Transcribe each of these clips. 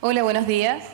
Hola, buenos días.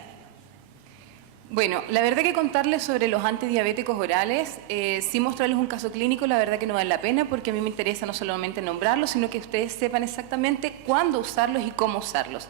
Bueno, la verdad que contarles sobre los antidiabéticos orales, sin mostrarles un caso clínico, la verdad que no vale la pena porque a mí me interesa no solamente nombrarlos, sino que ustedes sepan exactamente cuándo usarlos y cómo usarlos.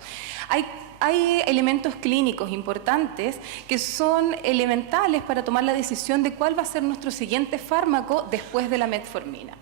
Hay elementos clínicos importantes que son elementales para tomar la decisión de cuál va a ser nuestro siguiente fármaco después de la metformina.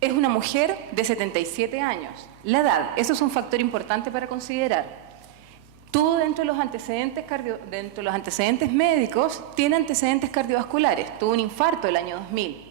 Es una mujer de 77 años. La edad, eso es un factor importante para considerar. Tuvo dentro de los antecedentes médicos, tiene antecedentes cardiovasculares, tuvo un infarto el año 2000,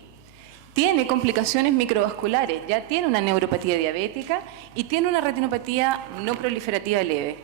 tiene complicaciones microvasculares, ya tiene una neuropatía diabética y tiene una retinopatía no proliferativa leve.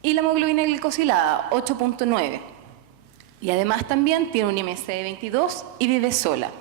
Y la hemoglobina glicosilada, 8.9. Y además también tiene un IMC de 22 y vive sola.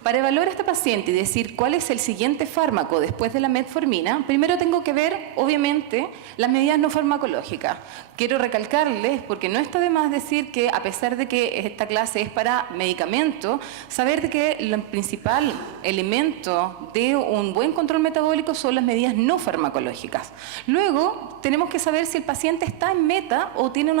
Para evaluar a esta paciente y decir cuál es el siguiente fármaco después de la metformina, primero tengo que ver, obviamente, las medidas no farmacológicas. Quiero recalcarles, porque no está de más decir que, a pesar de que esta clase es para medicamento, saber de que el principal elemento de un buen control metabólico son las medidas no farmacológicas. Luego, tenemos que saber si el paciente está en meta o tiene un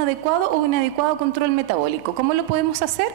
adecuado o inadecuado control metabólico. ¿Cómo lo podemos hacer?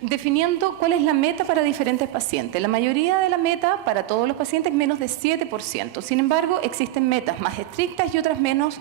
Definiendo cuál es la meta para diferentes pacientes. La mayoría de la meta para todos los pacientes es menos de 7%. Sin embargo, existen metas más estrictas y otras menos,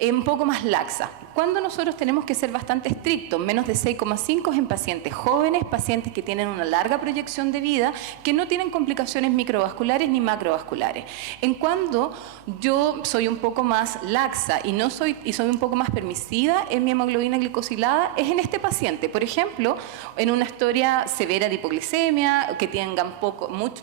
un poco más laxas. Cuando nosotros tenemos que ser bastante estrictos, menos de 6,5 en pacientes jóvenes, pacientes que tienen una larga proyección de vida, que no tienen complicaciones microvasculares ni macrovasculares. En cuando yo soy un poco más laxa y soy un poco más permisiva en mi hemoglobina glicosilada, es en este paciente. Por ejemplo, en una historia severa de hipoglicemia, que tengan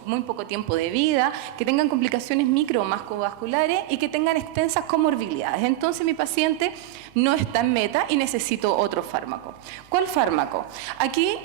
muy poco tiempo de vida, que tengan complicaciones micro o macrovasculares y que tengan extensas comorbilidades. Entonces mi paciente no está en meta y necesito otro fármaco. ¿Cuál fármaco? Aquí,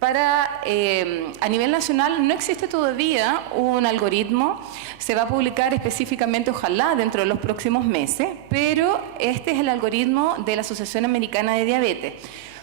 a nivel nacional, no existe todavía un algoritmo. Se va a publicar específicamente, ojalá, dentro de los próximos meses, pero este es el algoritmo de la Asociación Americana de Diabetes.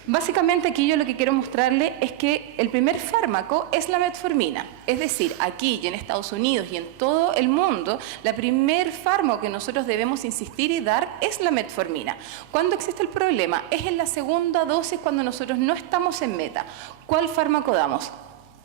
Básicamente aquí yo lo que quiero mostrarle es que el primer fármaco es la metformina. Es decir, aquí y en Estados Unidos y en todo el mundo, el primer fármaco que nosotros debemos insistir y dar es la metformina. ¿Cuándo existe el problema? Es en la segunda dosis cuando nosotros no estamos en meta. ¿Cuál fármaco damos?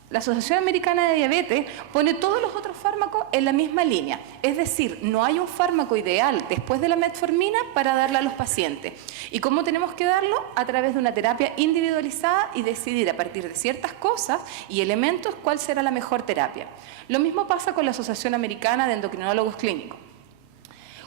La Asociación Americana de Diabetes pone todos los otros fármacos en la misma línea. Es decir, no hay un fármaco ideal después de la metformina para darle a los pacientes. ¿Y cómo tenemos que darlo? A través de una terapia individualizada y decidir a partir de ciertas cosas y elementos cuál será la mejor terapia. Lo mismo pasa con la Asociación Americana de Endocrinólogos Clínicos.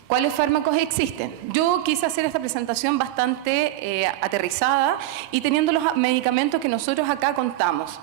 ¿Cuáles fármacos existen? Yo quise hacer esta presentación bastante aterrizada y teniendo los medicamentos que nosotros acá contamos.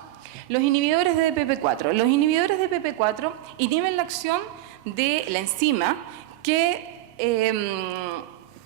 Los inhibidores de DPP4. Los inhibidores de DPP4 inhiben la acción de la enzima que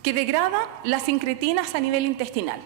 degrada las incretinas a nivel intestinal.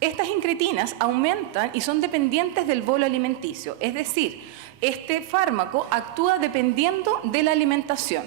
Estas incretinas aumentan y son dependientes del bolo alimenticio, es decir, este fármaco actúa dependiendo de la alimentación.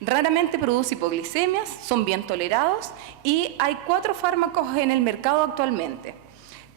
Raramente produce hipoglicemias, son bien tolerados y hay 4 fármacos en el mercado actualmente.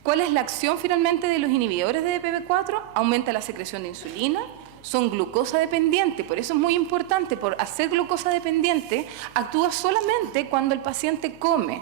¿Cuál es la acción finalmente de los inhibidores de DPP4? Aumenta la secreción de insulina, son glucosa dependiente, por eso es muy importante, por hacer glucosa dependiente, actúa solamente cuando el paciente come,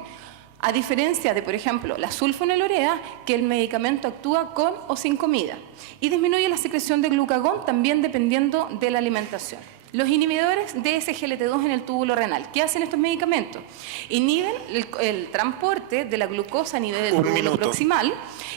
a diferencia de, por ejemplo, la sulfonilurea, que el medicamento actúa con o sin comida, y disminuye la secreción de glucagón también dependiendo de la alimentación. Los inhibidores de SGLT2 en el túbulo renal. ¿Qué hacen estos medicamentos? Inhiben el transporte de la glucosa a nivel del túbulo proximal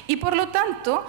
y por lo tanto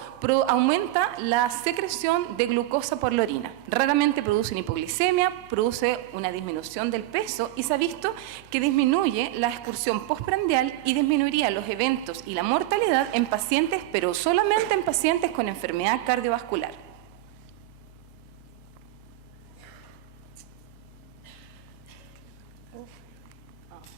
aumenta la secreción de glucosa por la orina. Raramente producen hipoglicemia, produce una disminución del peso y se ha visto que disminuye la excursión postprandial y disminuiría los eventos y la mortalidad en pacientes, pero solamente en pacientes con enfermedad cardiovascular.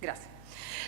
Gracias.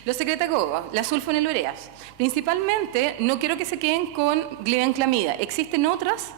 Los secretagogos, las sulfonilureas. Principalmente, no quiero que se queden con glibenclamida. Existen otras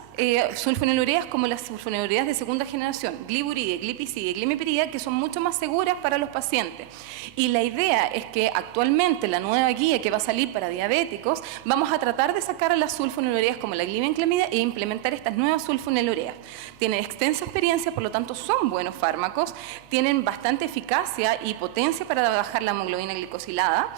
sulfonilureas como las sulfonilureas de segunda generación, gliburide, glipizide, glimepiride, que son mucho más seguras para los pacientes. Y la idea es que actualmente la nueva guía que va a salir para diabéticos, vamos a tratar de sacar a las sulfonilureas como la glibenclamida e implementar estas nuevas sulfonilureas. Tienen extensa experiencia, por lo tanto son buenos fármacos, tienen bastante eficacia y potencia para bajar la hemoglobina glicosilada.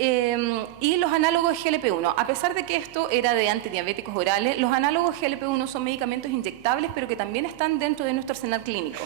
Y los análogos de GLP-1, a pesar de que esto era de antidiabéticos orales, los análogos GLP-1 son medicamentos inyectables, pero que también están dentro de nuestro arsenal clínico.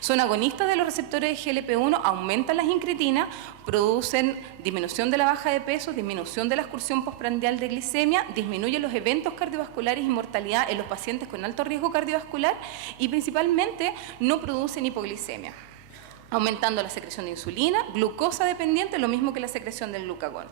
Son agonistas de los receptores de GLP-1, aumentan las incretinas, producen disminución de la baja de peso, disminución de la excursión postprandial de glicemia, disminuyen los eventos cardiovasculares y mortalidad en los pacientes con alto riesgo cardiovascular y principalmente no producen hipoglicemia, aumentando la secreción de insulina, glucosa dependiente, lo mismo que la secreción del glucagón.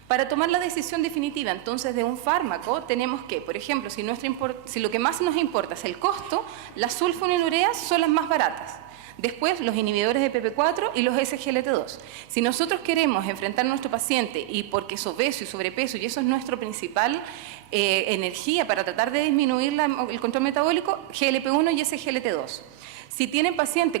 Para tomar la decisión definitiva entonces de un fármaco, tenemos que, por ejemplo, si lo que más nos importa es el costo, las sulfonilureas son las más baratas. Después, los inhibidores de PP4 y los SGLT2. Si nosotros queremos enfrentar a nuestro paciente y porque es obeso y sobrepeso, y eso es nuestra principal energía para tratar de disminuir el control metabólico, GLP-1 y SGLT2. Si tienen paciente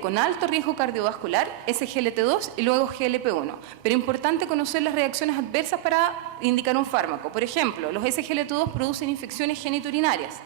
con alto riesgo cardiovascular, SGLT2 y luego GLP-1. Pero es importante conocer las reacciones adversas para indicar un fármaco. Por ejemplo, los SGLT2 producen infecciones genitourinarias.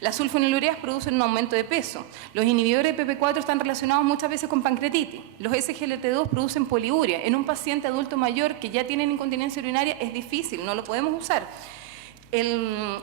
Las sulfonilureas producen un aumento de peso. Los inhibidores de PP4 están relacionados muchas veces con pancreatitis. Los SGLT2 producen poliuria. En un paciente adulto mayor que ya tiene incontinencia urinaria es difícil, no lo podemos usar.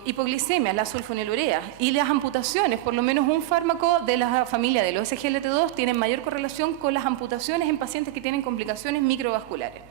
Hipoglicemia, las sulfonilureas y las amputaciones, por lo menos un fármaco de la familia de los SGLT2 tienen mayor correlación con las amputaciones en pacientes que tienen complicaciones microvasculares.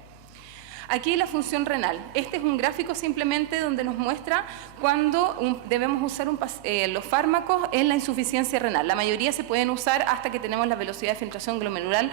Aquí la función renal. Este es un gráfico simplemente donde nos muestra cuándo debemos usar los fármacos en la insuficiencia renal. La mayoría se pueden usar hasta que tenemos la velocidad de filtración glomerular,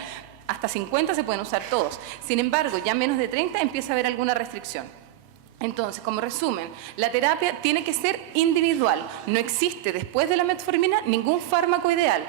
hasta 50 se pueden usar todos. Sin embargo, ya menos de 30 empieza a haber alguna restricción. Entonces, como resumen, la terapia tiene que ser individual. No existe después de la metformina ningún fármaco ideal.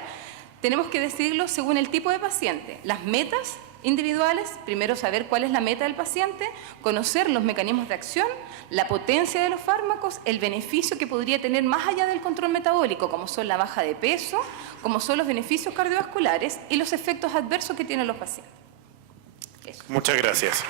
Tenemos que decidirlo según el tipo de paciente. Las metas individuales, primero saber cuál es la meta del paciente, conocer los mecanismos de acción, la potencia de los fármacos, el beneficio que podría tener más allá del control metabólico, como son la baja de peso, como son los beneficios cardiovasculares y los efectos adversos que tienen los pacientes. Eso. Muchas gracias.